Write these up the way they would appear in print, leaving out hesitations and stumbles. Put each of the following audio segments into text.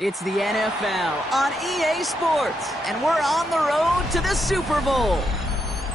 It's the NFL on EA Sports, and we're on the road to the Super Bowl.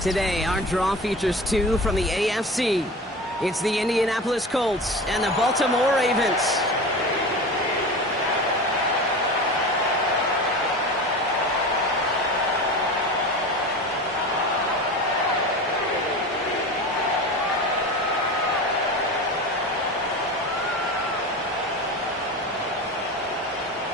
Today, our draw features two from the AFC. It's the Indianapolis Colts and the Baltimore Ravens.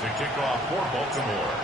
To kick off for Baltimore.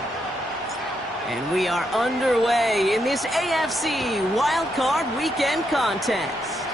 And we are underway in this AFC Wildcard Weekend contest.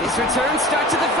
This return starts at the 5.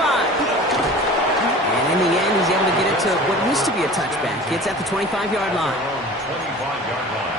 And in the end, he's able to get it to what used to be a touchback. It's at the 25-yard line. 25-yard line.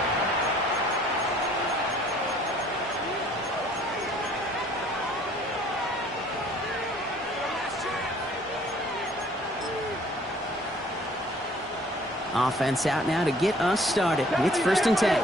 Offense out now to get us started. It's 1st and 10.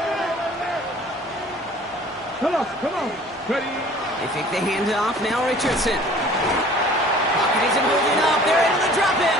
Come on. Ready? They take the handoff. Now Richardson. Pocket isn't holding up. They're able to drop it.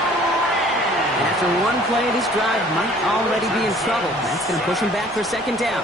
And after one play, this drive might already be in trouble. That's going to push him back for 2nd down.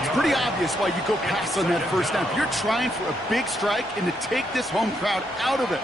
It's pretty obvious why you go pass on that 1st down. If you're trying for a big strike and to take this home crowd out of it.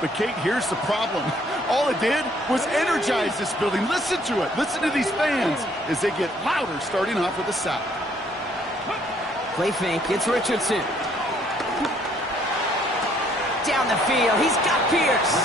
But, Kate, here's the problem. All it did was energize this building. Listen to it. Listen to these fans as they get louder starting off with the south. Play fake. It's Richardson. Down the field. He's got Pierce.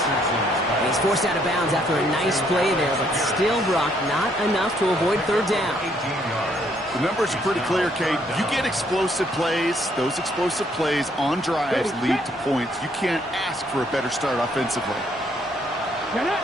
He's forced out of bounds after a nice play there, but still, Brock, not enough to avoid 3rd down. The numbers are pretty clear, Kate. You get explosive plays. Those explosive plays on drives lead to points. You can't ask for a better start offensively. Get it!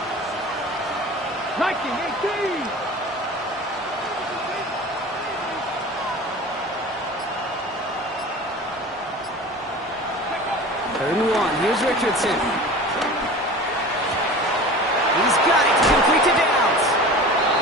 1918! Third and 1. Here's Richardson. He's got it to complete to Downs.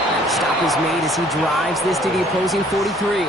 And the stop is made as he drives this to the opposing 43.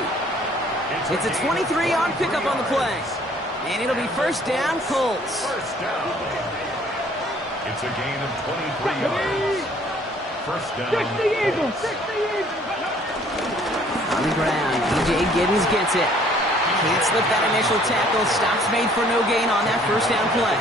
It's a 23-yard pickup on the play. And it'll be first down, Colts. First down. It's a gain of 23 yards. First down. 60 Eagles. 60 Eagles. On the ground, DJ Giddens gets it. Can't slip that initial tackle. Stops made for no gain on that first down play.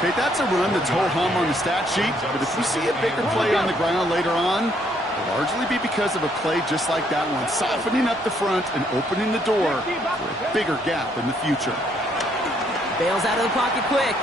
Okay, that's a run that's ho-hum on the stat sheet, but if we see a bigger play on the ground later on, it'll largely be because of a play just like that one, softening up the front and opening the door for a bigger gap in the future. Bails out of the pocket quick.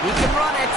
He can run it.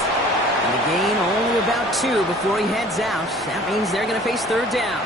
And the gain only about 2 before he heads out. That means they're going to face third down.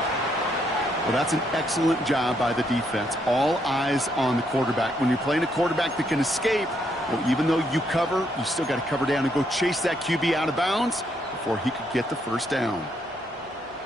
Well, that's an excellent job by the defense. All eyes on the quarterback. When you're playing a quarterback that can escape, well, even though you cover, you still got to cover down and go chase that QB out of bounds before he could get the first down.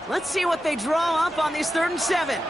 Let's see what they draw up on this 3rd and 7.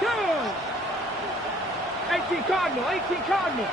Go. 18 Cardinal. 18 Cardinal.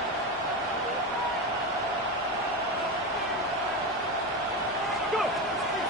Go.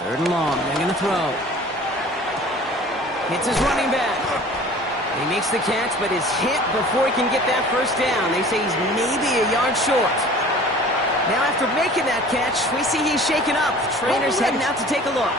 3rd and long. They're going to throw. Hits his running back. He makes the catch, but is hit before he can get that first down. They say he's maybe a yard short. Now, after making that catch, we see he's shaken up. Trainer's heading out to take a look.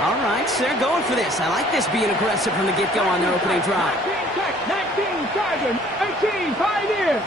All right, so they're going for this. I like this being aggressive from the get-go on their opening drive. 19 Sergeant. 18 Pioneer.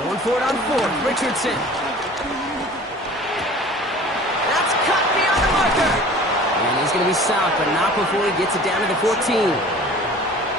Going for it on 4th. Richardson. That's cut beyond the marker. And he's going to be stopped, but not before he gets it down to the 14.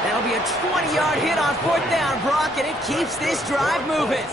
That'll be a 20-yard hit on 4th down, Brock, and it keeps this drive moving.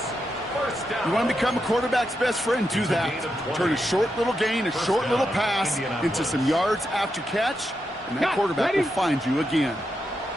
You want to become a quarterback's best friend, do that. Turn a short little gain, a short little pass into some yards after catch, and that quarterback will find you again.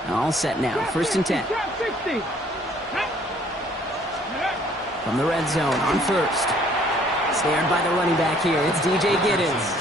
All set now, 1st and 10. From the red zone on 1st. Snared by the running back here, it's DJ Giddens.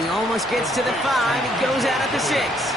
He almost gets to the 5. He goes out at the 6.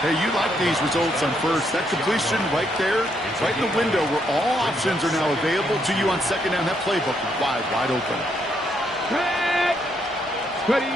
Hey, you like these results on 1st. That completion right there, right in the window where all options are now available to you on 2nd down. That playbook is wide open. Ready.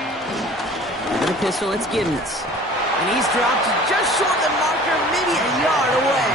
For the pistol, it's Giddens. And he's dropped just short of the marker, maybe a yard away.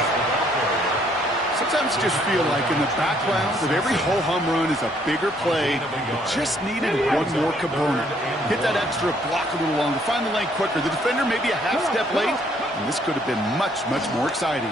Sometimes you just feel like in the background of every ho-hum run is a bigger play that just needed one more component. Hit that extra block a little longer, find the lane quicker. The defender may be a half step late, and this could have been much more exciting.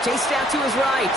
Chased out to his right.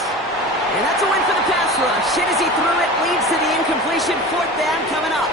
And that's a win for the pass rush. Hit as he threw it, leads to the incompletion. 4th down coming up.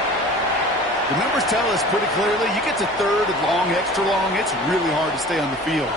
The numbers tell us pretty clearly, you get to 3rd and long, extra long, it's really hard to stay on the field.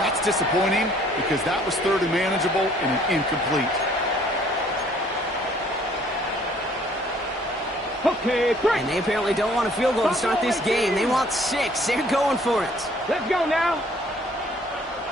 That's disappointing because that was 3rd and manageable and an incomplete. Okay, break. And they apparently don't want a field goal to start this game. They want 6. They're going for it. Let's go now.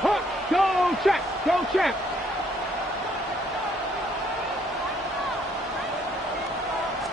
Hunt. Go check. Go check.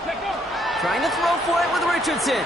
Let's go. Trying to throw for it with Richardson.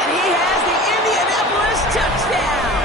And he has the Indianapolis touchdown.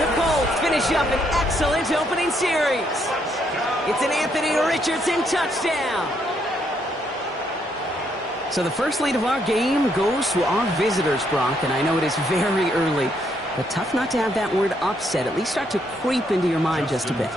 The Colts finish up an excellent opening series. It's an Anthony Richardson touchdown. So the first lead of our game goes to our visitors, Brock, and I know it is very early, but tough not to have that word upset at least start to creep into your mind just a bit.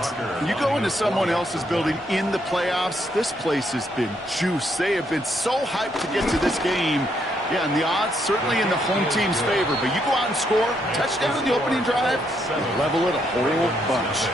You go into someone else's building in the playoffs, this place has been juiced. They have been so hyped to get to this game. Yeah, and the odds certainly in the home team's favor, but you go out and score, touchdown in the opening drive, and level it a whole bunch.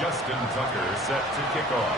Justin Tucker set to kick off.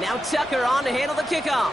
Now Tucker on to handle the kickoff.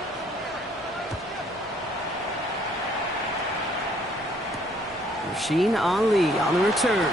Rasheen Ali on the return.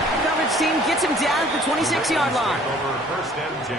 The coverage team gets him down at the 26-yard line. Over 1st and 10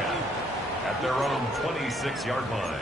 at their own 26-yard line.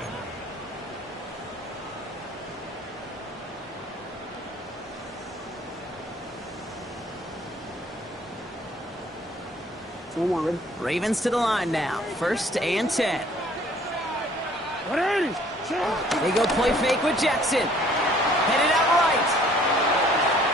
Ravens to the line now. 1st and 10. 180. They go play fake with Jackson. Headed out right.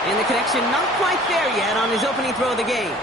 And the connection not quite there yet on his opening throw of the game.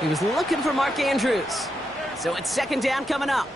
He was looking for Mark Andrews. So it's second down coming up.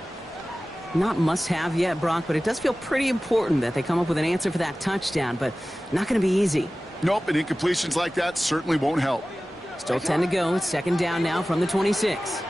Not must-have yet, Brock, but it does feel pretty important that they come up with an answer for that touchdown, but not going to be easy. Nope, and incompletions like that certainly won't help. Still 10 to go. It's second down now from the 26.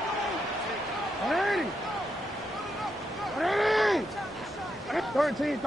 13.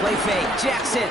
Play fake. Jackson.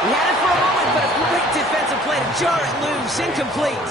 He had it for a moment, but a great defensive play to jar it loose. Incomplete.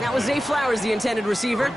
That was Zay Flowers, the intended receiver.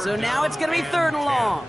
So now it's going to be third and long.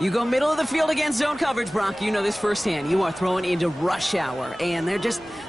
You go middle of the field against zone coverage, Brock. You know this firsthand. You are throwing into rush hour, and there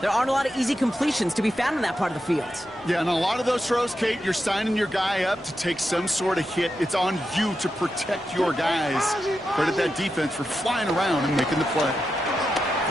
aren't a lot of easy completions to be found in that part of the field. Yeah, and a lot of those throws, Kate, you're signing your guy up to take some sort of hit. It's on you to protect your guys. Credit that defense for flying around and making the play.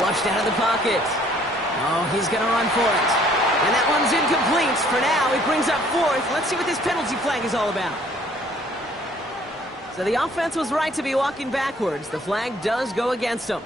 Flushed out of the pocket. Oh, he's going to run for it. And that one's incomplete. For now, it brings up fourth. Let's see what this penalty flag is all about. So the offense was right to be walking backwards. The flag does go against them.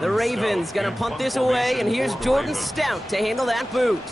The Ravens going to punt this away, and here's Jordan Stout to handle that boot.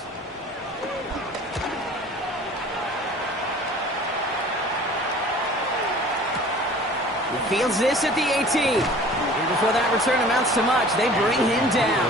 He fields this at the 18. And before that return amounts to much, they bring him down.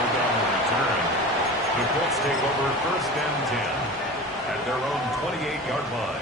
The Colts take over first and 10 at their own 28-yard line.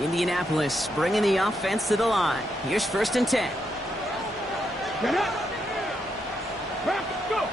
Indianapolis bringing the offense to the line. Here's first and 10. Get up. Go.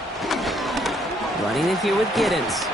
Running it here with Giddens.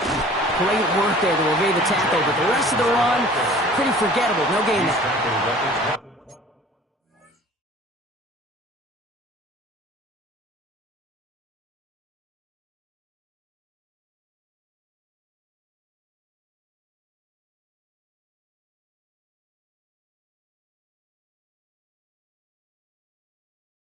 Great work there to evade the tackle, but the rest of the run, pretty forgettable. No gain there.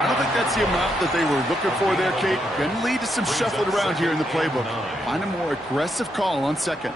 I don't think that's the amount that they were looking for there, Kate. Going to lead to some shuffling around here in the playbook. Find a more aggressive call on second.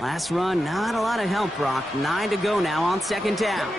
Last run, not a lot of help, Brock. 9 to go now on second down.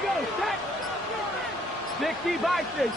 60 by 6.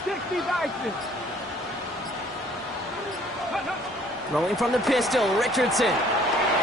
Rolling from the pistol, Richardson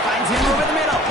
finds him over the middle.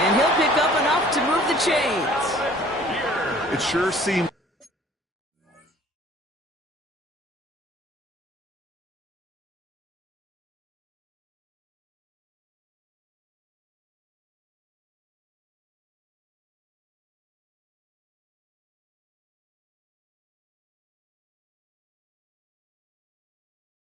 And he'll pick up enough to move the chains. It sure seemed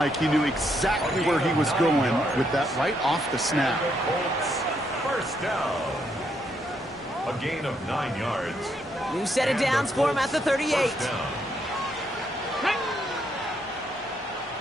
Like he knew exactly where he was going with that right off the snap. First down. A gain of 9 yards. New set of downs for him at the 38.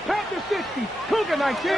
Panther 60, Cougar 19,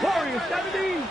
Warrior 70.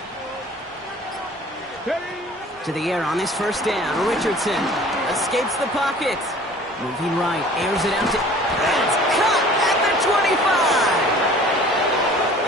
To the air on this first down. Richardson escapes the pocket. Moving right, airs it out to... It's caught at the 25.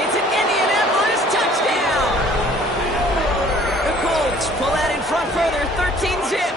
It's an Indianapolis touchdown. The Colts pull out in front further, 13-zip.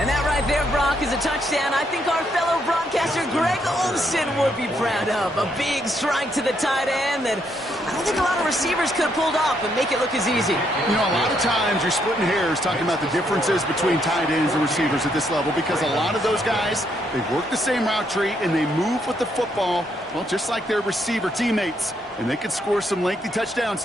And that right there, Brock, is a touchdown I think our fellow broadcaster Greg Olsen would be proud of. A big strike to the tight end that I don't think a lot of receivers could have pulled off and make it look as easy. You know, a lot of times you're splitting hairs talking about the differences between tight ends and receivers at this level because a lot of those guys, they work the same route tree and they move with the football, well, just like their receiver teammates. And they can score some lengthy touchdowns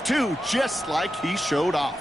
too, just like he showed off.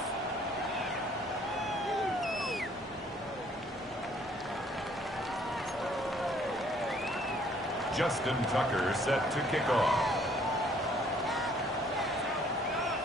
Justin Tucker set to kick off.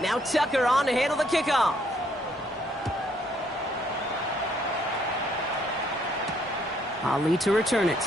Now Tucker on to handle the kickoff. Ali to return it.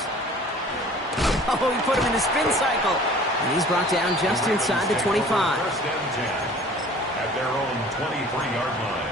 Oh, he put him in the spin cycle. And he's brought down just inside the 25. First and 10 at their own 23-yard line.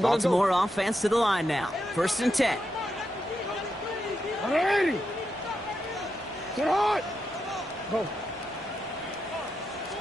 Baltimore offense to the line now. First and 10. 180. Get hot. Go.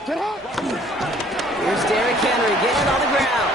Get hot. Here's Derrick Henry getting on the ground.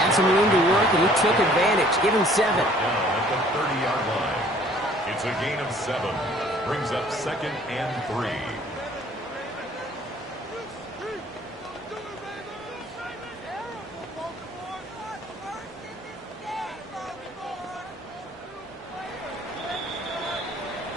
Had some room to work, and he took advantage. Give him 7. Down at the 30-yard line. It's a gain of 7. Brings up 2nd and 3.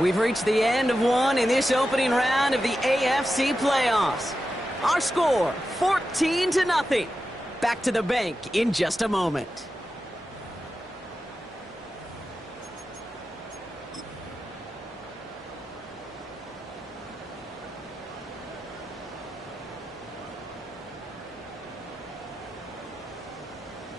We've reached the end of one in this opening round of the AFC playoffs. Our score, 14-0. Back to the bank in just a moment.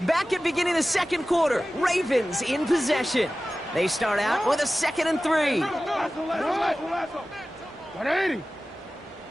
Back at beginning of the second quarter, Ravens in possession. They start out with a 2nd and 3. 180.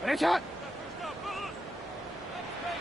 Finish shot.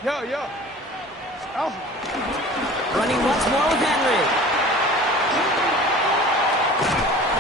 Yo. Running once more with Henry.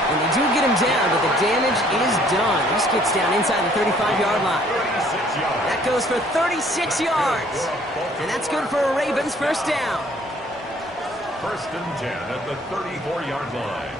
And they do get him down, but the damage is done. This gets down inside the 35-yard line. That goes for 36 yards. And that's good for a Ravens first down. First and 10 at the 34-yard line.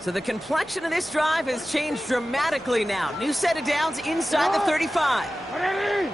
So the complexion of this drive has changed dramatically now. New set of downs inside the 35. 180.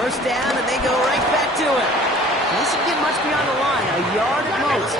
First down, and they go right back to it. Doesn't get much beyond the line, a yard at most.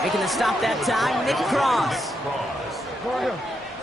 Making the stop that time, Nick Cross.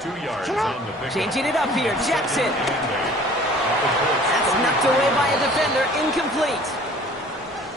2 yards on the pickup. Changing it up here, Jackson. That's knocked away by a defender, incomplete.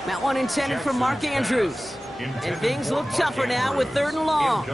That one intended for Mark Andrews. And things look tougher now with 3rd and long.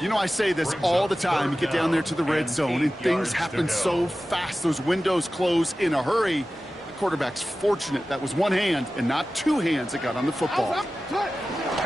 You know, I say this all the time. You get down there to the red zone, and things happen so fast. Those windows close in a hurry. The quarterback's fortunate that was one hand and not 2 hands that got on the football.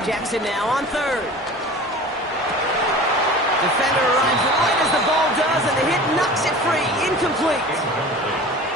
Jackson now on 3rd. Defender arrives right as the ball does, and the hit knocks it free. Incomplete.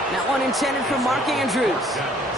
That one intended for Mark Andrews.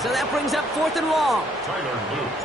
So that brings up 4th and long.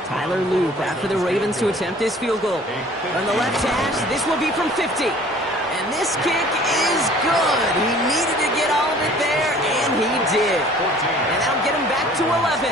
Tyler Loop after the Ravens to attempt this field goal. On the left hash, this will be from 50. And this kick is good. He needed to get all of it there, and he did. And that'll get him back to 11.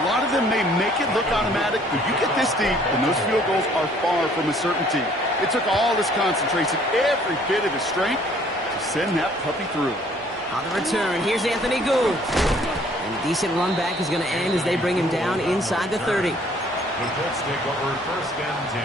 A lot of them may make it look automatic, but you get this deep, and those field goals are far from a certainty. It took all his concentration, every bit of his strength, to send that puppy through. On the return, here's Anthony Gould. And a decent run back is going to end as they bring him down inside the 30. The Colts take over first and 10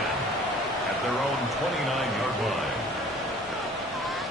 at their own 29-yard line.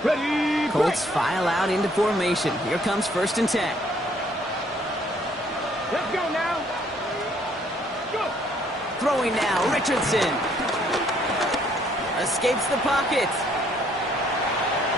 Ready, Colts file out into formation. Here comes first and 10. let's go now. Go. Throwing now, Richardson. Escapes the pocket.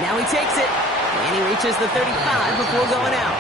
Now he takes it. And he reaches the 35 before going out.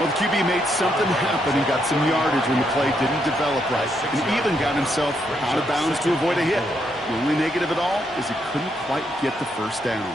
Well, the QB made something happen. He got some yardage when the play didn't develop right, and even got himself out of bounds to avoid a hit. The only negative at all is he couldn't quite get the first down.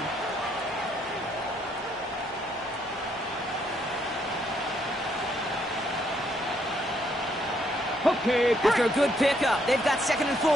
Okay, After a good pickup, they've got 2nd and 4.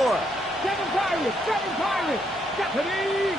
7 Pirates, 7 Pirates. Deputy.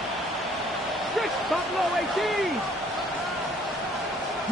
6 Buffalo 18.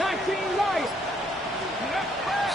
19 Lions.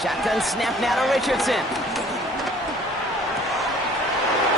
Shotgun snap now to Richardson.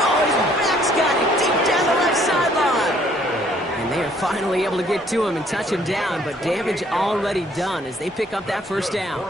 Oh, his back's got it deep down the left sideline. And they are finally able to get to him and touch him down, but damage already done as they pick up that first down.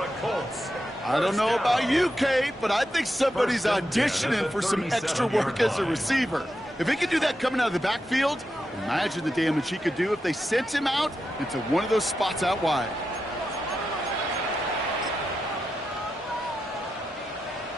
I don't know about you, Kate, but I think somebody's auditioning for some extra work as a receiver. If he could do that coming out of the backfield, imagine the damage he could do if they sent him out into one of those spots out wide.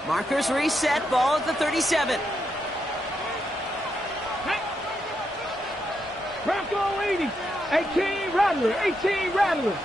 Markers reset, ball at the 37. Bronco 80. 18 Rattler, 18 Rattler.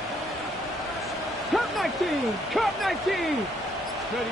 Cut 19, cut 19. Ready.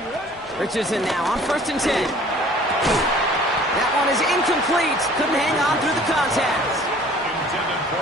Richardson now on first and 10. That one is incomplete. Couldn't hang on through the contact.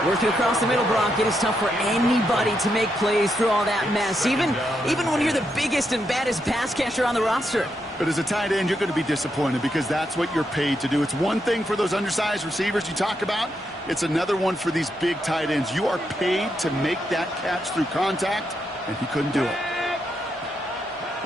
Working across the middle, Brock, it is tough for anybody to make plays through all that mess, even when you're the biggest and baddest pass catcher on the roster. But as a tight end, you're going to be disappointed because that's what you're paid to do. It's one thing for those undersized receivers you talk about. It's another one for these big tight ends. You are paid to make that catch through contact, and he couldn't do it.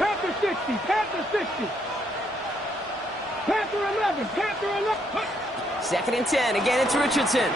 Panther 60, Panther 60. Panther 11, Panther 11. 2nd and 10. Again, it's Richardson.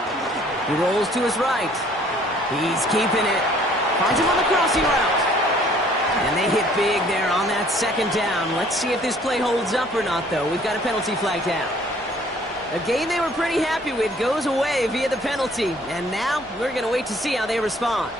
He rolls to his right. He's keeping it. Finds him on the crossing route. And they hit big there on that 2nd down. Let's see if this play holds up or not, though. We've got a penalty flag down. A game they were pretty happy with goes away via the penalty. And now we're going to wait to see how they respond.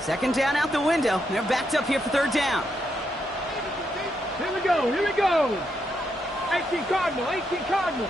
2nd down out the window. They're backed up here for 3rd down. Here we go, here we go. 18 Cardinal, 18 Cardinal.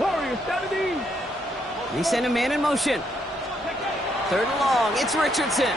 Warriors 70. They send a man in motion. 3rd and long. It's Richardson.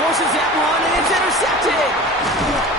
Forces that one, and it's intercepted.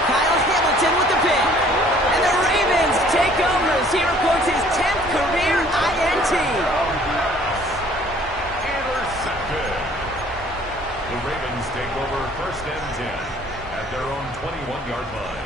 Kyle Hamilton with the pick. And the Ravens take over as he records his 10th career INT. Intercepted. The Ravens take over first and 10 at their own 21-yard line.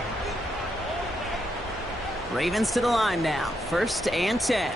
Ravens to the line now. 1st and 10.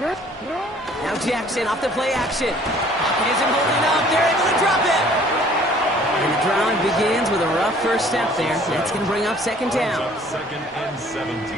Now Jackson off the play action. Pocket isn't holding up. They're able to drop it. And the drive begins with a rough first step there. That's going to bring up 2nd down. 2nd and 17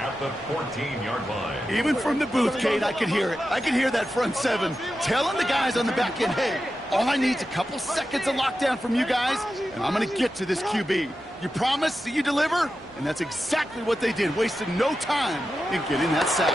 at the 14-yard line. Even from the booth, Kate, I could hear it. I could hear that front 7 telling the guys on the back end, hey, all I need is a couple seconds of lockdown from you guys, and I'm going to get to this QB. You promise that you deliver? And that's exactly what they did, wasted no time in getting that sack.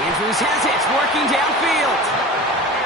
Andrews has it, working downfield.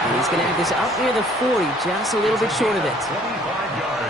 And he's going to have this up near the 40, just a little bit short of it.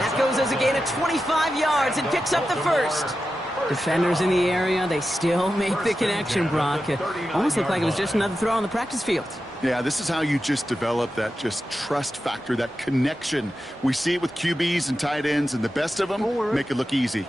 That goes as a gain of 25 yards and picks up the 1st. Defenders in the area, they still make the connection, Brock. Almost looked like it was just another throw on the practice field. Yeah, this is how you just develop that just trust factor, that connection. We see it with QBs and tight ends, and the best of them make it look easy.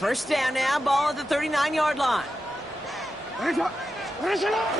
1st down now, ball at the 39-yard line.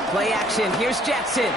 Play action, here's Jackson.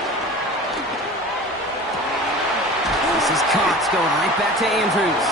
This is caught, going right back to Andrews.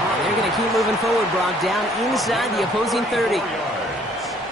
And they're going to keep moving forward, Brock, down inside the opposing 30.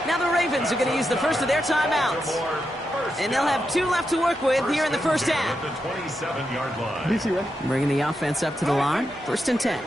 Now the Ravens are going to use the first of their timeouts. And they'll have 2 left to work with here in the first half. At the 27-yard line. DC, ready? Bringing the offense up to the line. 1st and 10.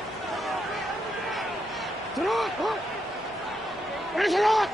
Finish it on!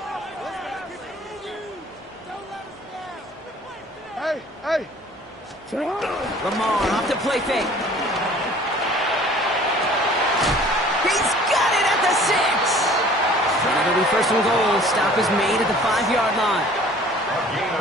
Hey, hey! Lamar off to play fake. He's got it at the 6. And it'll be 1st and goal. Stop is made at the 5-yard line.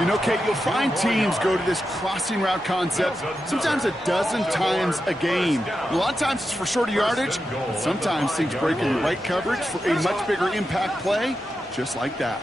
You know, Kate, you'll find teams go to this crossing route concept sometimes a dozen times a game. A lot of times it's for shorter yardage, but sometimes teams break in the right coverage for a much bigger impact play, just like that.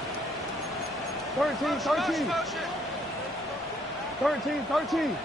13, 13. 13, 13.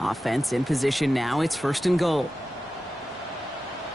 Offense in position now. It's 1st and goal.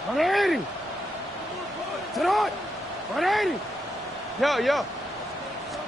180. Sit on. 180. Yo.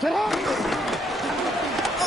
Sit on.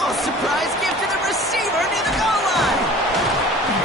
Oh, surprise gift to the receiver near the goal line.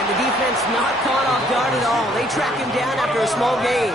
And the defense not caught off guard at all. They track him down after a small gain.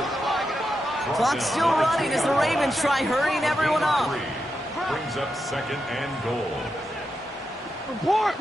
Clock's still running as the Ravens try hurrying everyone up. Brings up 2nd and goal. Report.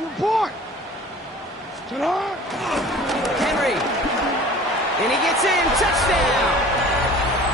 Henry. And he gets in. Touchdown.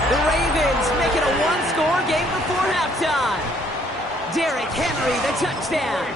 The Ravens make it a 1-score game before halftime. Derrick Henry, the touchdown.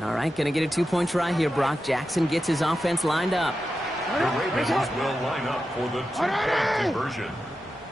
All right, going to get a 2-point try here. Brock Jackson gets his offense lined up. The Ravens will line up for the 2-point conversion.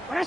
And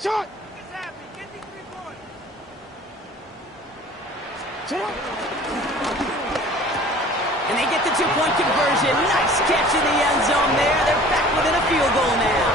they get the 2-point conversion. Nice catch in the end zone there. They're back within a field goal now.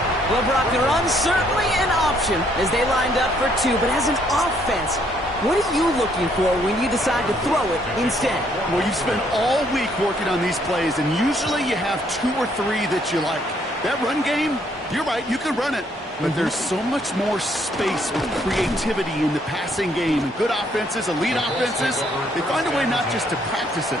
Well, Brock, the run certainly an option as they lined up for 2. But as an offense, what are you looking for when you decide to throw it instead? Well, you spend all week working on these plays, and usually you have 2 or 3 that you like. That run game, you're right, you can run it. But there's so much more space with creativity in the passing game. And good offenses, elite offenses, they find a way not just to practice it,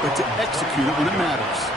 but to execute it when it matters.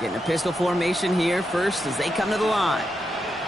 Getting a pistol formation here first as they come to the line.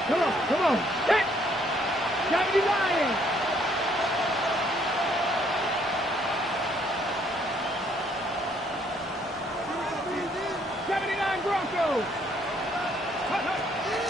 Come on. Hit. 79. Broncos.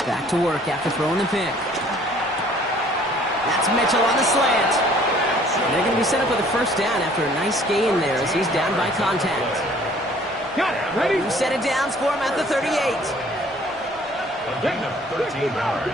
Back to work after throwing the pick. That's Mitchell on the slant. They're going to be set up with a 1st down after a nice gain there as he's down by contact. Got it. Ready? Set it downs for him at the 38. A gain of 13 yards.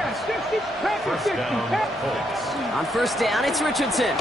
1st down, Colts. On 1st down, it's Richardson.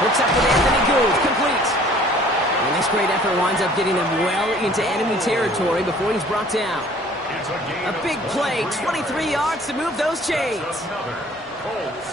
Hooks up with Anthony Gould, complete. And this great effort winds up getting them well into enemy territory before he's brought down. A big play, 23 yards to move those chains.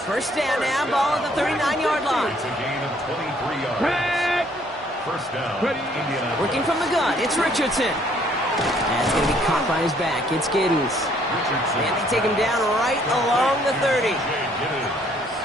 1st down now, ball at the 39-yard line. It's a gain of 23 yards. 1st down, Indianapolis. Working from the gun, it's Richardson. That's going to be caught by his back. It's Giddens. And they take him down right along the 30.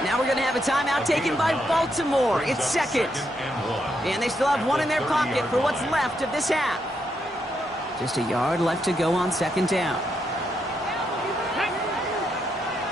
Now we're going to have a timeout taken by Baltimore. It's 2nd. And they still have 1 in their pocket for what's left of this half. Just a yard left to go on 2nd down.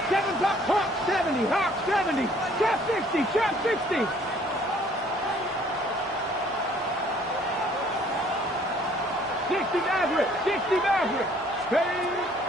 7 Hawk 70, Hawk 70, Trap 60, Trap 60.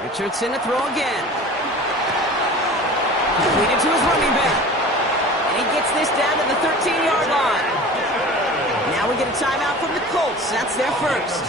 Richardson to throw again. Completed to his running back. And he gets this down to the 13-yard line. Now we get a timeout from the Colts. That's their first.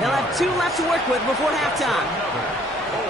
They'll have 2 left to work with before halftime.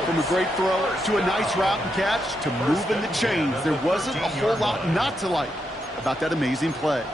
From a great throw to a nice route and catch to moving the chains, there wasn't a whole lot not to like about that amazing play.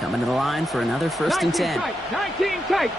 Coming to the line for another 1st and 10. 19 tight.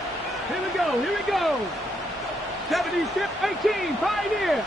Here we go. Here we go. 70 step 18. Pioneer.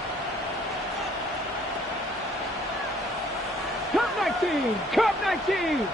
Cup 19. Cup 19.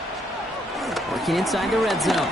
Working inside the red zone.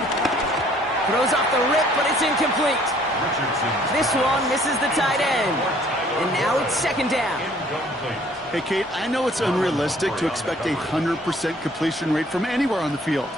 Throws off the rip, but it's incomplete. This one misses the tight end. And now it's 2nd down. Hey, Kate, I know it's unrealistic to expect a 100% completion rate from anywhere on the field.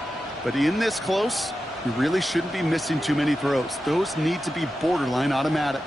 But in this close, you really shouldn't be missing too many throws. Those need to be borderline automatic.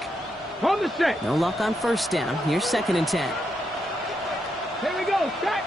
On the set. No luck on 1st down. Here's 2nd and 10. Here we go. Set.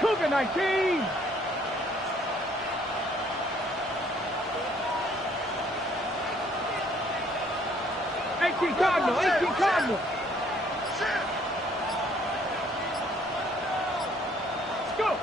Cougar 19. Cardinal, 18 Cardinal. Let's go.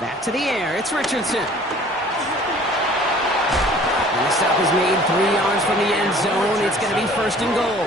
Back to the air. It's Richardson. And the stop is made 3 yards from the end zone. It's going to be 1st and goal.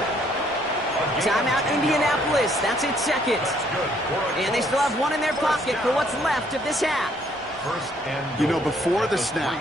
Timeout Indianapolis. That's its 2nd. And they still have 1 in their pocket for what's left of this half. You know, before the snap,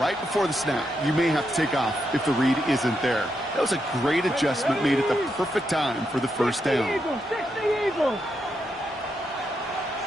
right before the snap, you may have to take off if the read isn't there. That was a great adjustment made at the perfect time for the 1st down. 60 Eagles.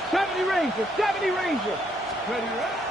70 Rangers. 70 Rangers.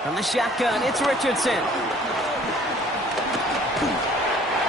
From the shotgun, it's Richardson.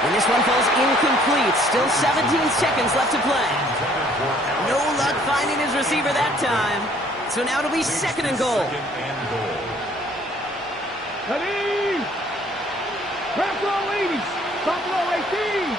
And this one falls incomplete. Still 17 seconds left to play. No luck finding his receiver that time. So now it'll be 2nd and goal. Ready? Buffalo 80. Buffalo 18.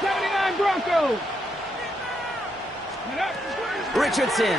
79 Broncos. Richardson.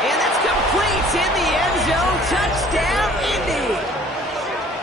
And that's complete in the end zone. Touchdown, Indy.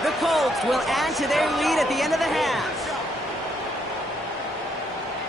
The Colts will add to their lead at the end of the half.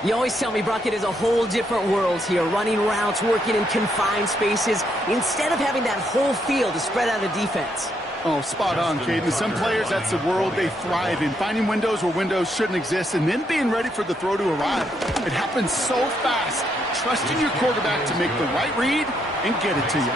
You always tell me, Brock, it is a whole different world here, running routes, working in confined spaces, instead of having that whole field to spread out a defense. Oh, spot on, Caden. Some players, that's the world they thrive in, finding windows where windows shouldn't exist and then being ready for the throw to arrive. It happens so fast. Trusting your quarterback to make the right read and get it to you.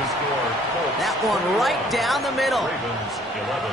That one right down the middle.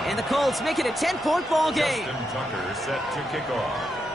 And the Colts make it a 10-point ball game. Justin Tucker set to kick off.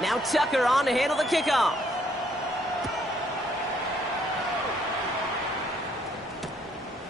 Now Tucker on to handle the kickoff.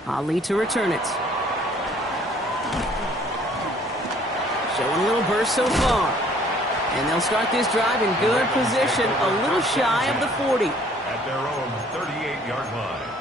Ali to return it. Showing a little burst so far. And they'll start this drive in good position, a little shy of the 40. At their own 38-yard line.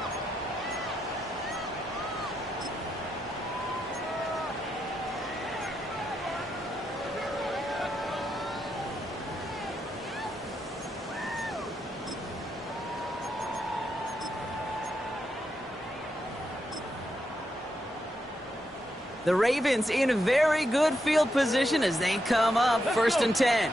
The Ravens in very good field position as they come up 1st and 10.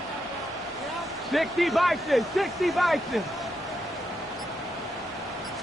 60 Bison, 60 Bison.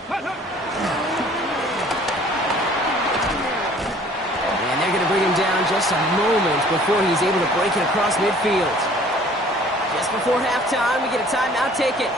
And they're going to bring him down just a moment before he's able to break it across midfield. Just before halftime, we get a timeout taken.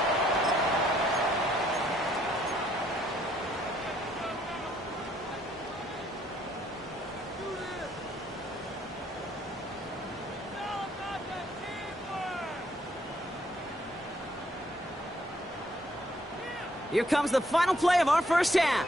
Here comes the final play of our first half.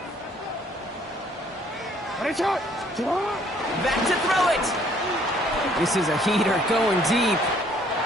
Back to throw it. This is a heater going deep.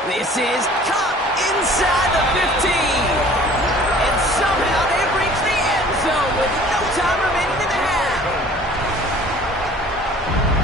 This is caught inside the 15. And somehow they've reached the end zone with no time remaining in the half.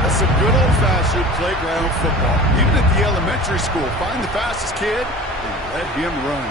That's some good old-fashioned playground football. Even at the elementary school, find the fastest kid and let him run.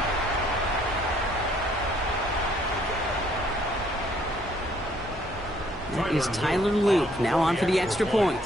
That is Tyler Luke, now on for the extra point.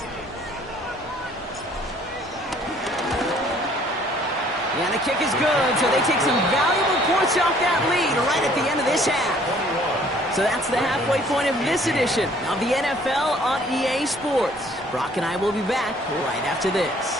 And the kick is good, so they take some valuable points off that lead right at the end of this half. So that's the halfway point of this edition of the NFL on EA Sports. Brock and I will be back right after this.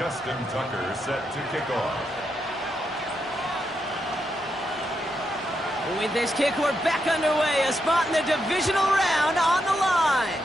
Justin Tucker set to kick off. With this kick, we're back underway. A spot in the divisional round on the line.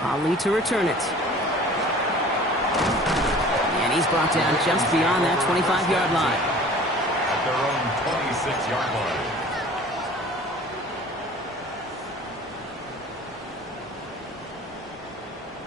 Ali to return it. And he's brought down just beyond that 25-yard line. At their own 26-yard line.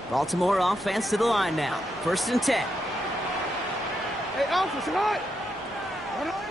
Baltimore offense to the line now. 1st and 10. Hey, Alpha, sit hot.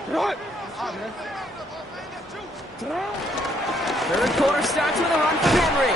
Sit hot. Third quarter starts with a run for Henry.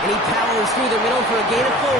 And he powers through the middle for a gain of 4.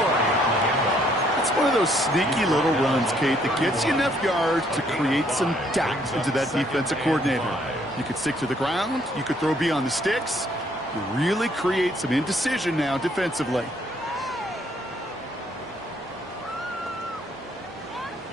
It's one of those sneaky little runs, Kate, that gets you enough yards to create some doubt into that defensive coordinator. You could stick to the ground. You could throw beyond the sticks. You really create some indecision now defensively.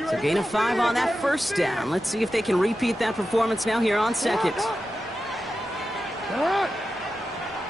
So gain of 5 on that first down. Let's see if they can repeat that performance now here on 2nd.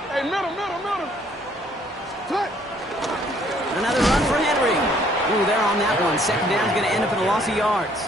Hey, middle. Cut. Another run for Henry. Ooh, they're on that one. 2nd down is going to end up in a loss of yards.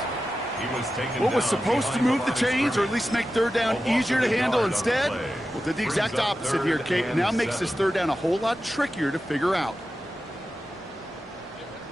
What was supposed to move the chains or at least make 3rd down easier to handle instead? Well, did the exact opposite here, Kate. Now makes this 3rd down a whole lot trickier to figure out.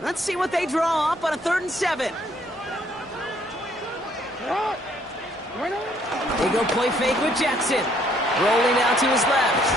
Let's see what they draw up on a 3rd and 7. They go play fake with Jackson. Rolling out to his left.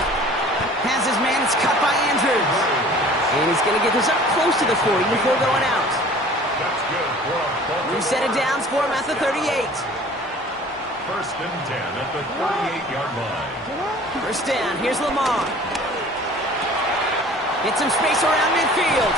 Has his man. It's cut by Andrews. And he's going to get this up close to the 40 before going out. New set of downs for him at the 38. 1st and 10 at the 38-yard line. 1st down. Here's Lamar. Get some space around midfield.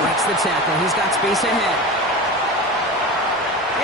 Breaks the tackle. He's got space ahead.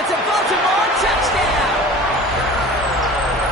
It's a Baltimore touchdown.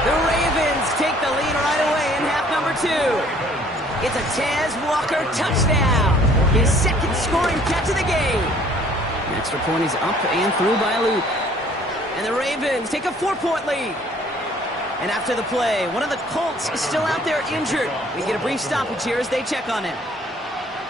The Ravens take the lead right away in half number 2. It's a Taz Walker touchdown. His 2nd scoring catch of the game. The extra point is up and through by Luke. And the Ravens take a 4-point lead. And after the play, one of the Colts is still out there injured. We get a brief stoppage here as they check on him.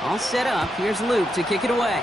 All set up. Here's Luke to kick it away.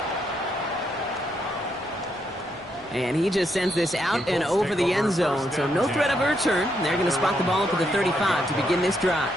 And he just sends this out and over the end zone, so no threat of a return. They're going to spot the ball up at the 35 to begin this drive.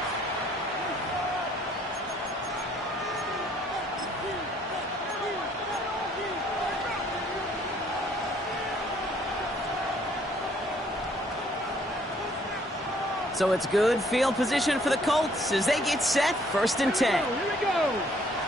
So it's good field position for the Colts as they get set. 1st and 10. Here we go.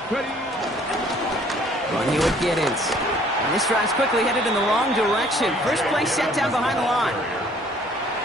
Ready. Run here with Giddens. And this drive's quickly headed in the wrong direction. First play set down behind the line.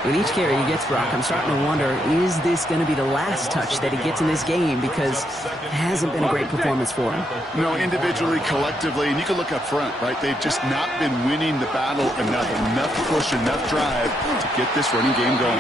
With each carry he gets, Brock, I'm starting to wonder, is this going to be the last touch that he gets in this game? Because it hasn't been a great performance for him. No, individually, collectively, and you can look up front, right? They've just not been winning the battle enough push, enough drive to get this running game going.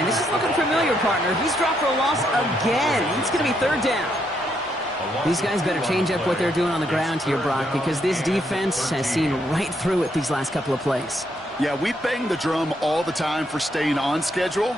And this is looking familiar, partner. He's dropped for a loss again. It's going to be 3rd down. These guys better change up what they're doing on the ground here, Brock, because this defense has seen right through it these last couple of plays. Yeah, we bang the drum all the time for staying on schedule.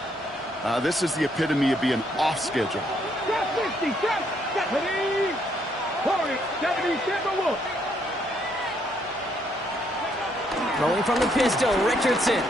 This is the epitome of being off schedule. 50, 70, 40, 77. Rolling from the pistol, Richardson.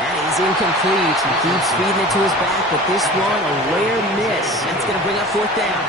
And he's incomplete. He keeps feeding it to his back, but this one, a rare miss. That's going to bring up 4th down.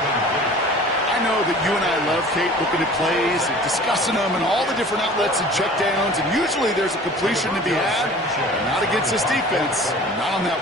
I know that you and I love, Kate, looking at plays and discussing them and all the different outlets and checkdowns, and usually there's a completion to be had. Not against this defense. Not on that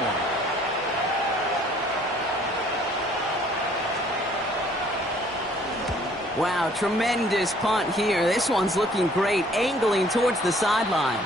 one. Wow, tremendous punt here. This one's looking great, angling towards the sideline.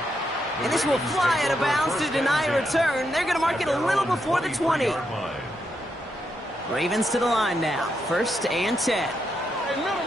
And this will fly out of bounds to deny a return. They're going to mark it a little before the 20. Ravens to the line now. 1st and 10. Hey, middle.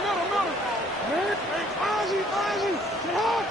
Ozzy. Sit hard.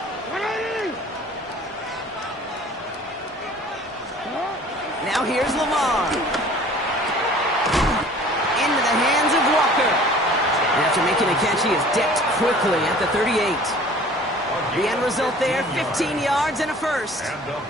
Now here's Lamar. Into the hands of Walker. And after making a catch, he is decked quickly at the 38. The end result there, 15 yards and a first.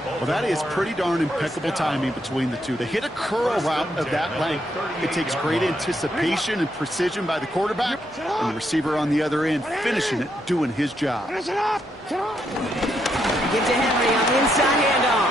Well, that is pretty darn impeccable timing between the two. To hit a curl route of that length, it takes great anticipation and precision by the quarterback, and the receiver on the other end finishing it, doing his job. Give to Henry on the inside handoff.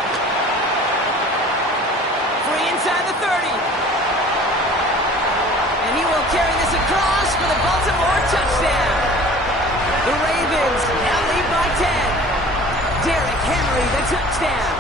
Free inside the 30. And he will carry this across for the Baltimore touchdown. The Ravens now lead by 10. Derrick Henry, the touchdown.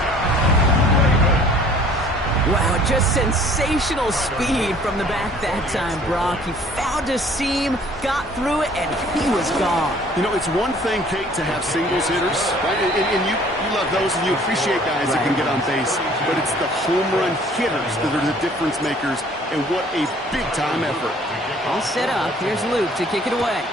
Wow, just sensational speed from the back that time, Brock. He found a seam, got through it, and he was gone. You know, it's one thing, Kate, to have singles hitters, right? And you love those, and you appreciate guys that can get on base. But it's the home run hitters that are the difference makers, and what a big-time effort. All set up. Here's Luke to kick it away.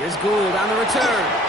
Here's Gould on the return.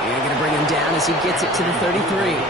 They're going to bring him down as he gets it to the 33. The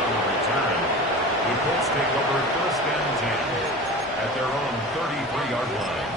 Colts take over first and 10 at their own 33-yard line.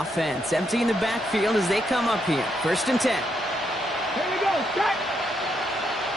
Offense emptying the backfield as they come up here. First and 10. Here we go.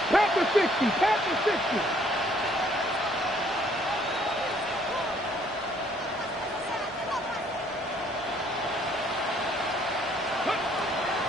Pat the 50. Pat the 50.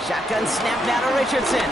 Shotgun snap now to Richardson.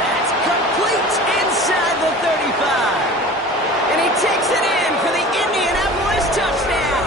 That's complete inside the 35. And he takes it in for the Indianapolis touchdown.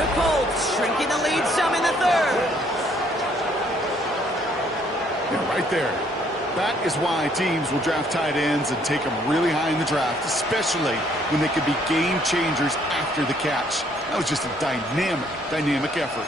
The Colts shrinking the lead some in the third. Yeah, right there. That is why teams will draft tight ends and take them really high in the draft, especially when they could be game changers after the catch. That was just a dynamic effort.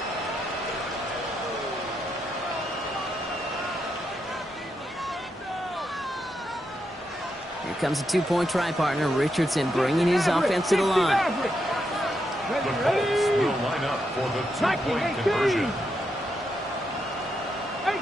Here comes a two-point try partner, Richardson, bringing his offense to the line. The Colts will line up for the two-point conversion.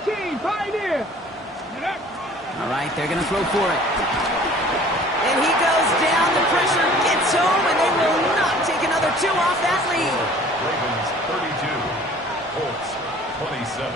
18, Pioneer. All right, they're going to throw for it. And he goes down. The pressure gets home, and they will not take another two off that lead. Ravens 32, Colts 27.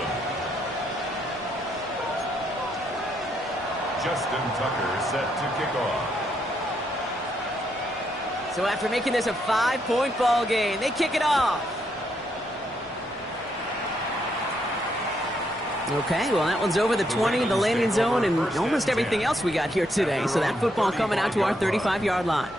Justin Tucker set to kick off. So after making this a 5-point ball game, they kick it off. Okay, well, that one's over the 20, the landing zone, and almost everything else we got here today. So that football coming out to our 35-yard line.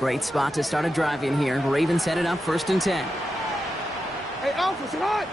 Great spot to start a drive in here. Ravens headed up first and 10. Hey, Alpha, sit hot.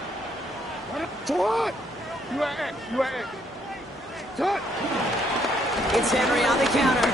Too hot. You are X. You are X. Touch. It's Henry on the counter.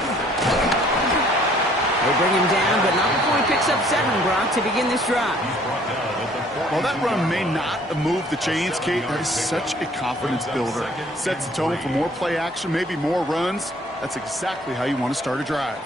They bring him down, but not before he picks up 7, Brock, to begin this drive. While that run may not have moved the chains, Kate, that is such a confidence builder. Sets the tone for more play action, maybe more runs. That's exactly how you want to start a drive.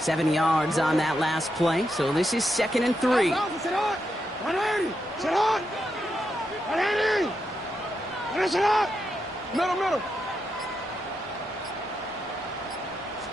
7 yards on that last play, so this is 2nd and 3. Alpha, sit hot. 180. Sit hot. 180. Sit hot. Middle.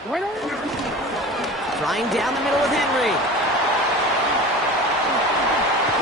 Right on. Flying down the middle with Henry.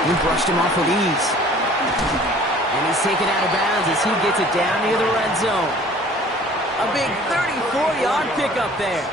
He brushed him off with ease. And he's taken out of bounds as he gets it down near the red zone. A big 34-yard pickup there.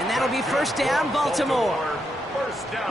And that'll be first down, Baltimore.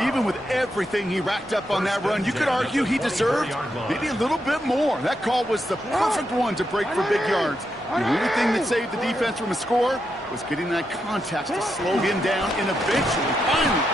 Even with everything he racked up on that run, you could argue he deserved maybe a little bit more. That call was the perfect one to break for big yards. The only thing that saved the defense from a score was getting that contact to slow him down and eventually, finally,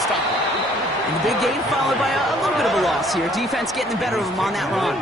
stop him. And the big gain followed by a little bit of a loss here. Defense getting the better of him on that run.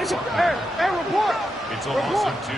Hey, report. It's a loss of 2.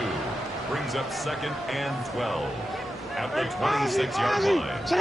Brings up 2nd and 12. At the 26-yard line. Sit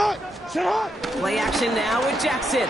hot. Play action now with Jackson.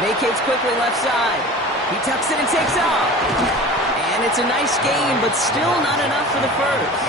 Vacates quickly left side. He tucks it and takes off. And it's a nice game, but still not enough for the first.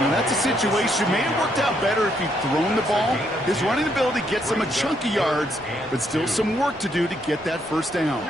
Now that's a situation, may have worked out better if he'd thrown the ball. His running ability gets him a chunk of yards, but still some work to do to get that first down.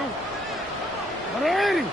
180!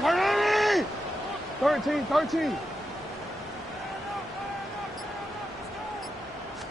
180! 13.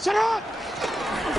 Shut up!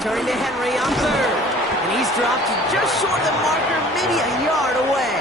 Turning to Henry on third. And he's dropped just short of the marker, maybe a yard away.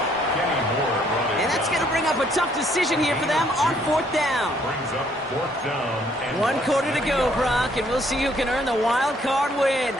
And that's going to bring up a tough decision here for them on fourth down. Brings up fourth down. And 1 quarter to go, Brock, and we'll see who can earn the wild card win.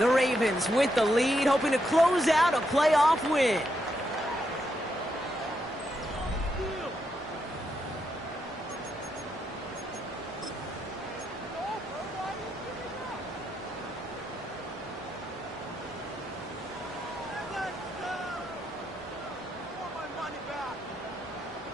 The Ravens with the lead, hoping to close out a playoff win.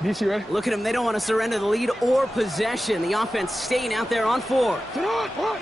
DC, ready? Look at them. They don't want to surrender the lead or possession. The offense staying out there on fourth. Sit on! What?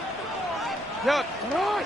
Yep, sit on!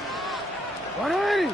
180!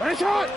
180 shot!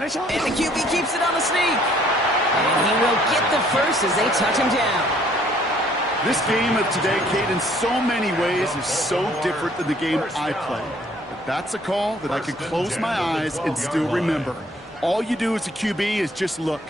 180 shot! And the QB keeps it on the sneak. And he will get the first as they touch him down. This game of today, Kate, in so many ways is so different than the game I played. But that's a call that I can close my eyes and still remember. All you do as a QB is just look.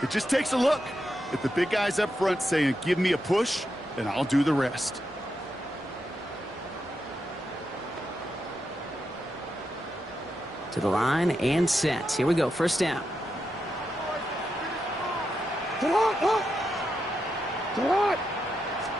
It just takes a look at the big guys up front saying, give me a push, and I'll do the rest. To the line and set. Here we go, first down. Sit on! Sit on!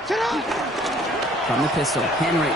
Sit on! From the pistol, Henry.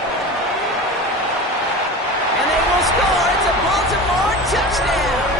And they will score. It's a Baltimore touchdown.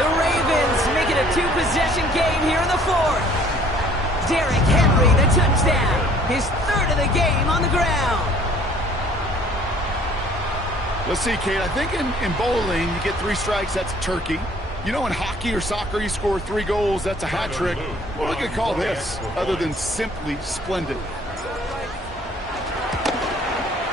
The Ravens make it a two-possession game here in the fourth. Derrick Henry, the touchdown. His third of the game on the ground. Let's see, Kate, I think in bowling, you get 3 strikes, that's a turkey. You know, in hockey or soccer, you score 3 goals, that's a hat trick. What do we call this, other than simply splendid?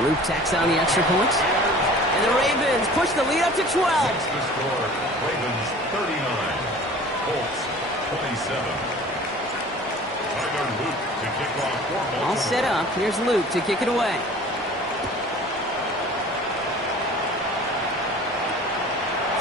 Luke tacks on the extra point. And the Ravens push the lead up to 12. That's the score. Ravens 39. Colts 27. Tyler Luke to kick off for Baltimore. All set up. Here's Luke to kick it away.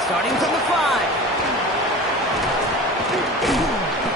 Starting from the 5.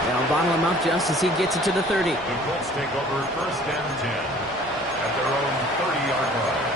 They'll bottle him up just as he gets it to the 30. The Colts take over first and 10 at their own 30-yard line.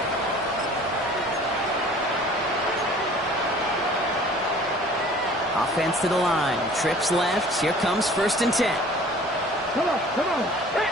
Offense to the line. Trips left. Here comes first and 10. Come on! Hit!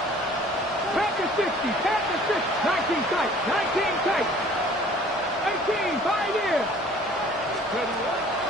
Back to 60! Back to 6! 19 tight! 19 tight! 18! 5 years!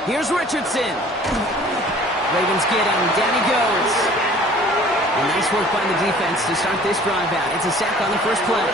Here's Richardson. Ravens get him. Down he goes. And nice work by the defense to start this drive out. It's a sack on the first play.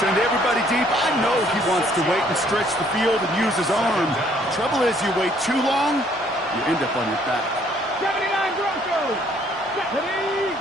Send everybody deep. I know he wants to wait and stretch the field and use his arm. The trouble is, you wait too long, you end up on your back. 79 Broncos! 70!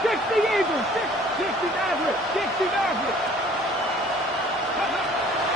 60 Eagles! 60 Mavericks! 60 Mavericks!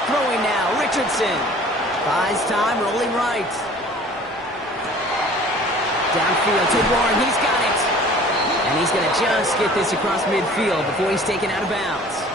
Throwing now. Richardson. Buys time. Rolling right. Downfield to Warren. He's got it. And he's going to just get this across midfield before he's taken out of bounds.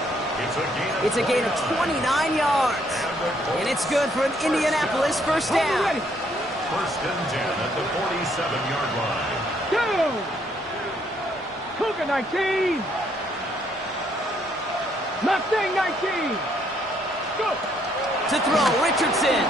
It's a gain of 29 yards. And it's good for an Indianapolis first down. First and 10 at the 47-yard line. Go! Cougar 19! Mustang 19! Go! To throw, Richardson.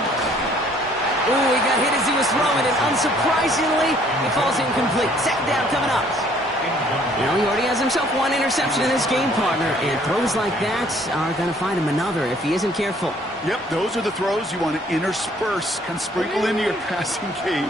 Ooh, he got hit as he was throwing, and unsurprisingly, he falls incomplete. Second down coming up. Well, he already has himself 1 interception in this game, partner, and throws like that are going to find him another if he isn't careful. Yep, those are the throws you want to intersperse, kind of sprinkle into your passing game,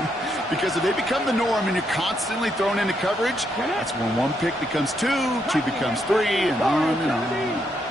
because if they become the norm and you're constantly thrown into coverage, that's when 1 pick becomes 2, 2 becomes 3, and on and on.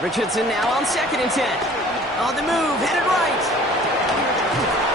Richardson now on second and 10. On the move, headed right.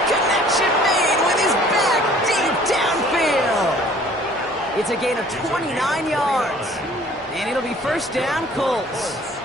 Connection made with his back deep downfield. It's a gain of 29 yards. And it'll be first down, Colts.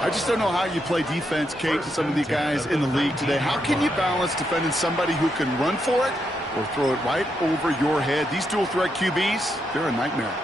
I just don't know how you play defense, Kate, to some of the guys in the league today. How can you balance defending somebody who can run for it or throw it right over your head? These dual threat QBs, they're a nightmare.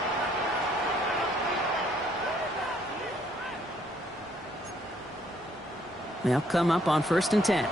They'll come up on 1st and 10.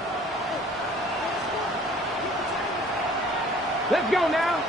Let's go now.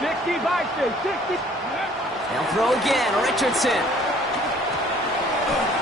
60 by 60. They'll throw again. Richardson.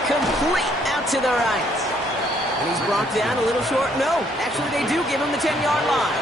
Complete out to the right. And he's brought down a little short. No, actually they do give him the 10-yard line.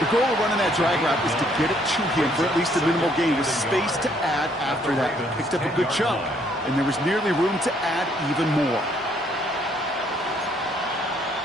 The goal of running that drag route is to get it to him for at least a minimal gain with space to add after that. He picked up a good chunk, and there was nearly room to add even more.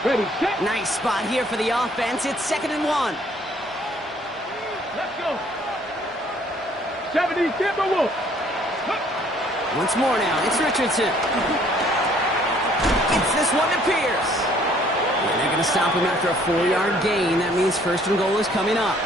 Ready, set. Nice spot here for the offense. It's 2nd and 1. Let's go. 70 Timberwolves. Once more now, it's Richardson. Gets this one to Pierce. And they're going to stop him after a 4-yard gain. That means 1st and goal is coming up.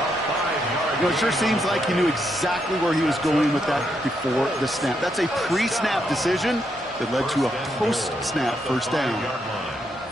You know, it sure seems like he knew exactly where he was going with that before the snap. That's a pre-snap decision that led to a post-snap first down.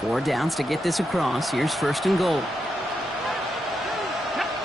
4 downs to get this across. Here's 1st and goal.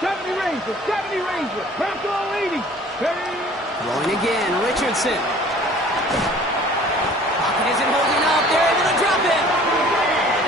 70 Rangers, 70 Rangers. Bronco 80. Throwing again, Richardson. Pocket isn't holding up. They're able to drop it.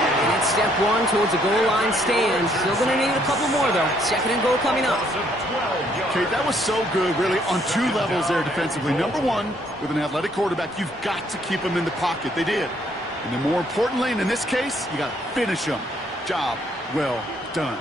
And it's step 1 towards a goal line stand. Still going to need a couple more, though. 2nd and goal coming up. Okay, that was so good, really, on 2 levels there defensively. Number 1, with an athletic quarterback, you've got to keep him in the pocket. They did. And then more importantly, and in this case, you got to finish them. Job well done.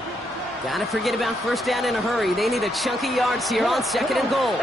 Gotta forget about 1st down in a hurry. They need a chunk of yards here on 2nd and goal.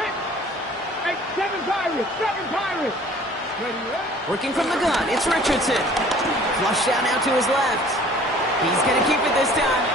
Hey, 7 Pirates, 7 Pirates. Working from the gun, it's Richardson. Flushed out now to his left. He's gonna keep it this time.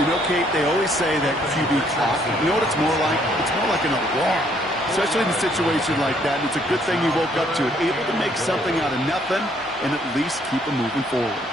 You know, Kate, they always say that QB clock. You know what it's more like? It's more like an alarm. Especially in a situation like that, and it's a good thing you woke up to it. Able to make something out of nothing and at least keep them moving forward.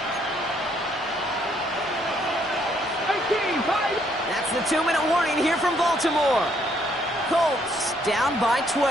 That's the 2-minute warning here from Baltimore. Colts down by 12.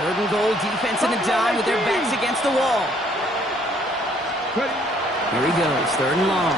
3rd and goal, defense in a dime with their backs against the wall. Here he goes, 3rd and long.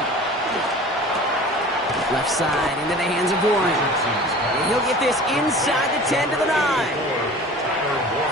Left side into the hands of Warren. And he'll get this inside the 10 to the 9.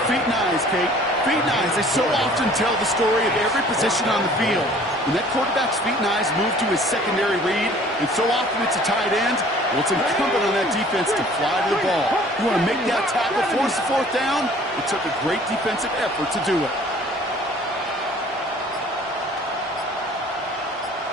Feet and eyes, Kate. Feet and eyes. They so often tell the story of every position on the field. When that quarterback's feet and eyes move to his secondary read, and so often it's a tight end, well, it's incumbent on that defense to fly to the ball. You want to make that tackle, force the 4th down? It took a great defensive effort to do it.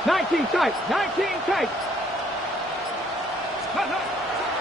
19 tight, 19 tight.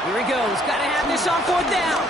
Here he goes. Got to have this on 4th down.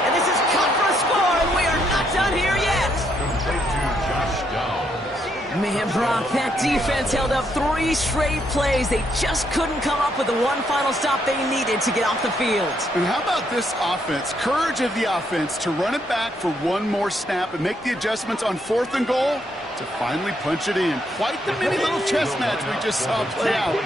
And this is cut for a score, and we are not done here yet. Complete to Josh Downs. Man, Brock, that defense held up 3 straight plays. They just couldn't come up with the one final stop they needed to get off the field. And how about this offense? Courage of the offense to run it back for one more snap and make the adjustments on 4th and goal to finally punch it in. Quite the mini little chess match we just saw play out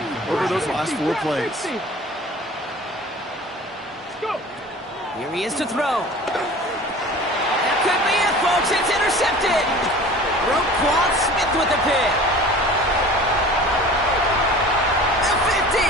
over those last 4 plays. Here he is to throw. That could be it, folks. It's intercepted. Roquan Smith with the pick. The 50.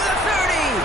The 30.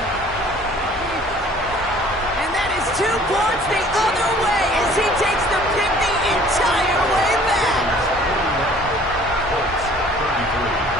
And that is 2 points the other way as he takes the pick the entire way back. Colts, 33.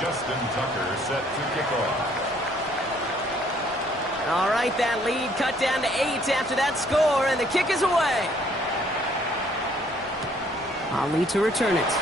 Justin Tucker set to kick off. All right, that lead cut down to 8 after that score, and the kick is away. Ali to return it.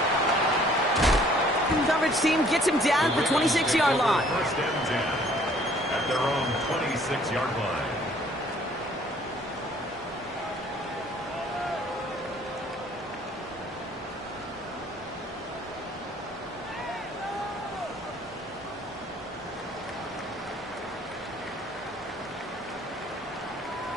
Coverage team gets him down for 26-yard line. First and 10 at their own 26-yard line.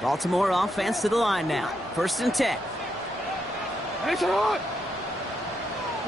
Baltimore offense to the line now. 1st and 10. It's on.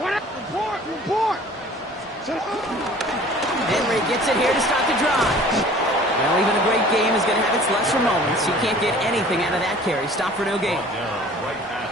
What? Report. Henry gets it here to start the drive. Well, even a great game is going to have its lesser moments. You can't get anything out of that carry. Stop for no gain.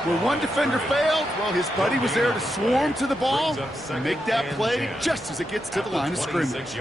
Where one defender failed, well, his buddy was there to swarm to the ball and make that play just as it gets to the line of scrimmage.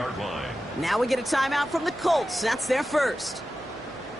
Now we get a timeout from the Colts. That's their first.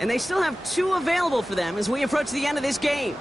And they still have 2 available for them as we approach the end of this game.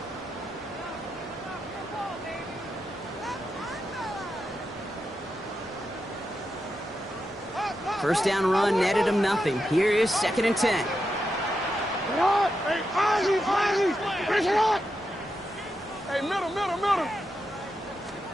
First down run netted him nothing. Here is 2nd and 10. Hey, middle.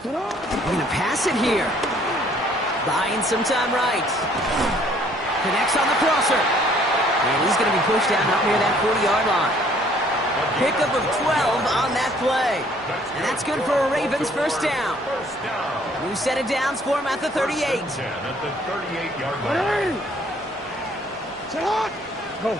We're going to pass it here. Buying some time right. Connects on the crosser. And he's going to be pushed down up near that 40-yard line. Pickup of 12 on that play. And that's good for a Ravens first down. New set of downs for him at the 38. At the 38-yard line. Go.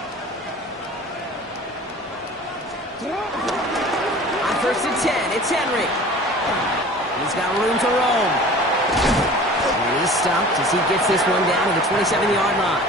On 1st and 10, it's Henry. He's got room to roam. And he's stopped as he gets this one down to the 27-yard line.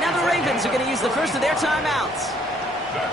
Now the Ravens are going to use the first of their timeouts.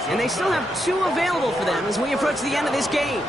And they still have 2 available for them as we approach the end of this game.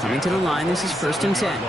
Coming to the line, this is 1st and 10.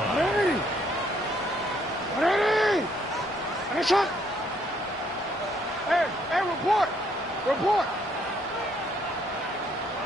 Hey, report.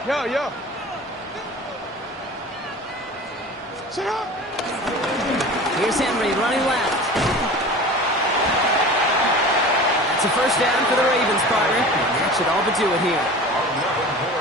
Yo. Sit up. Here's Henry running left. That's a first down for the Ravens, partner. And that should all but do it here.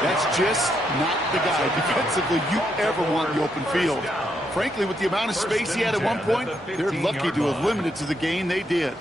That's just not the guy defensively you ever want in the open field. Frankly, with the amount of space he had at one point, they're lucky to have limited to the gain they did.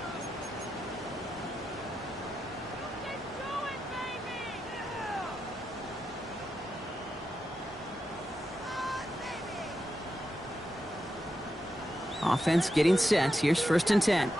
Offense getting set. Here's 1st and 10.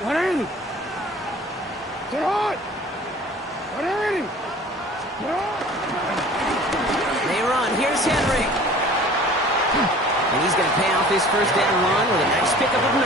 What are you? Get on! What are you? They run. Here's Henry. And he's going to pay off his first down run with a nice pickup of 9.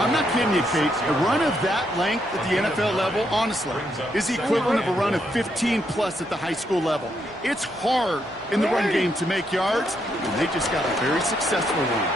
I'm not kidding you, Kate. A run of that length at the NFL level, honestly, is the equivalent of a run of 15-plus at the high school level. It's hard in the run game to make yards, and they just got a very successful one.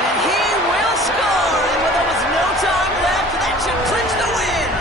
And he will score! And with almost no time left, that should clinch the win!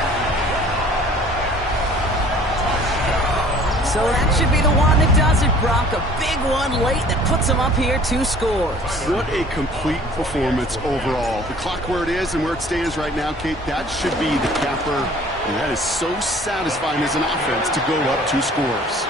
So that should be the one that does it, Brock. A big one late that puts them up here 2 scores. What a complete performance overall. The clock where it is and where it stands right now, Kate, that should be the capper. And that is so satisfying as an offense to go up 2 scores.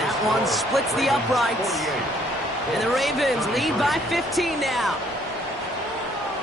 That one splits the uprights. And the Ravens lead by 15 now.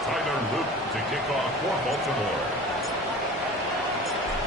Tyler Luke to kick off for Baltimore.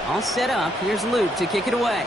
All set up. Here's Luke to kick it away.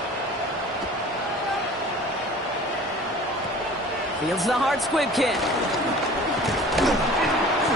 Fields the hard squib kick.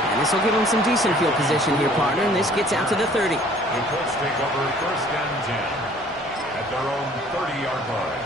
And this will give him some decent field position here, partner. And this gets out to the 30. The Colts take over 1st and 10 at their own 30-yard line.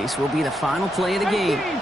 This will be the final play of the game. 65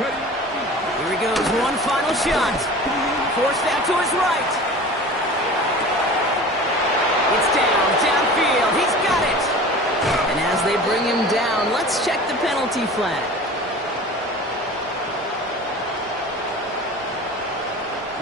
Here he goes, one final shot. Forced out to his right. It's downfield. He's got it. And as they bring him down, let's check the penalty flag.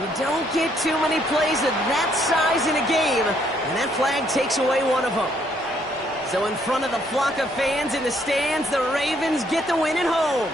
You don't get too many plays of that size in a game, and that flag takes away one of them. So in front of the flock of fans in the stands, the Ravens get the win at home.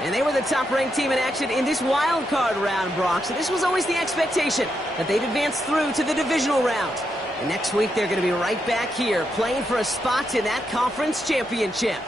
And they were the top-ranked team in action in this wild card round, Brock. So this was always the expectation. that they'd advanced through to the divisional round. And next week, they're going to be right back here playing for a spot in that conference championship.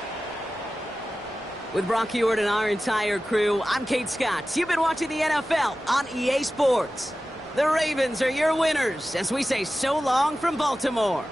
With Brock Ewart and our entire crew, I'm Kate Scott. You've been watching the NFL on EA Sports. The Ravens are your winners as we say so long from Baltimore.